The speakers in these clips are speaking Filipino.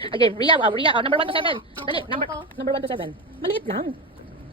Okay, Ria, Ria. Oh, number 1 to 7. Dali, number 1 to 7. Maliit lang.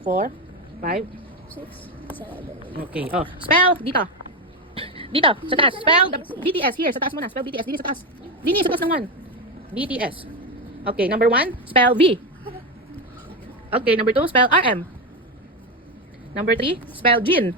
4, 5, 6, 7. Okay. Oh, spell dito. Dito, sa taas. Spell the BTS here. Sa taas muna. Spell BTS. Dini sa taas. Dini sa taas ng 1. BTS. Okay, number 1, spell V. Okay, number 2, spell RM. Number 3, spell Jin.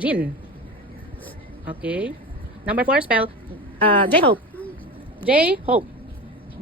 Jin. Okay. Number 4, spell J-Hope. J-Hope.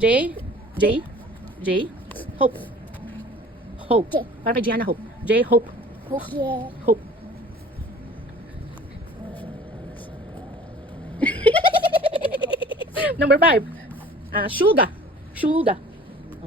J, Hope. Hope. J. Parang kay Gianna Hope. J-Hope. Yeah. Hope. Number 5, Suga. Suga.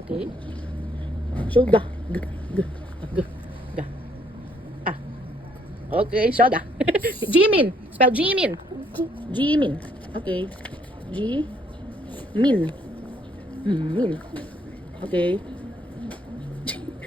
Okay. Suga. G, g, g, g. Ah. Okay, Suga. Jimin. Spell Jimin. Jimin. Okay. Min. Min. Okay.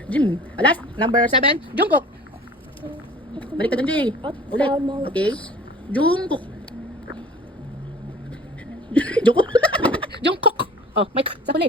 Jim. Last, number 7, Jungkook. Balik ka dun, Jay. Ulit. Okay. Jungkook. Jungkook. Jungkook. Oh, Mike, sa huli.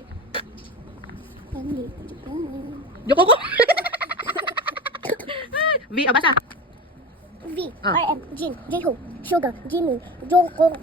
Jungkook. V, basa. V, RM, Jin, J-Hope, Sugar, Jimin, Jungkook.